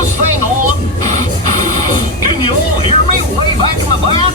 this thing on? Can you all hear me way back in the back?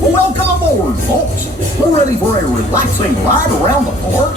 Welcome aboard, folks. We're ready for a relaxing ride around the park.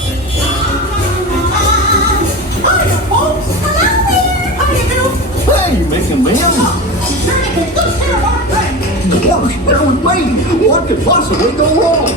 Hiya, folks. Hello there. How you doing? Hey, Mick and Ben. Sure to take good care of our friend. Gosh, there was me. What could possibly go wrong?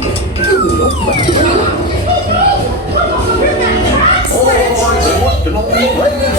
Oh, I'm working on the rails.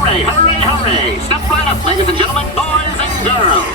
Hurry, hurry, hurry! Step right up, ladies and gentlemen, boys and girls.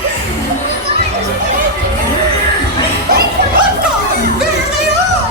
There they are!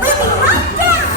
With the rock down!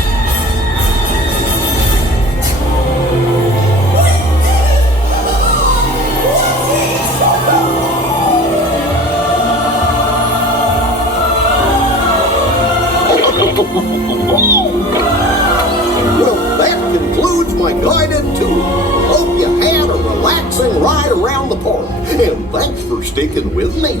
Well, that concludes my guided tour. Hope you had a relaxing ride around the park, and thanks for sticking with me.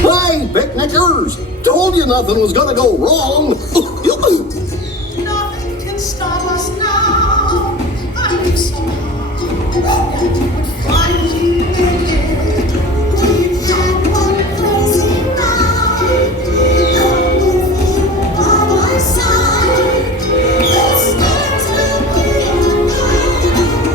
Hey, picnickers! Told you nothing was gonna go wrong.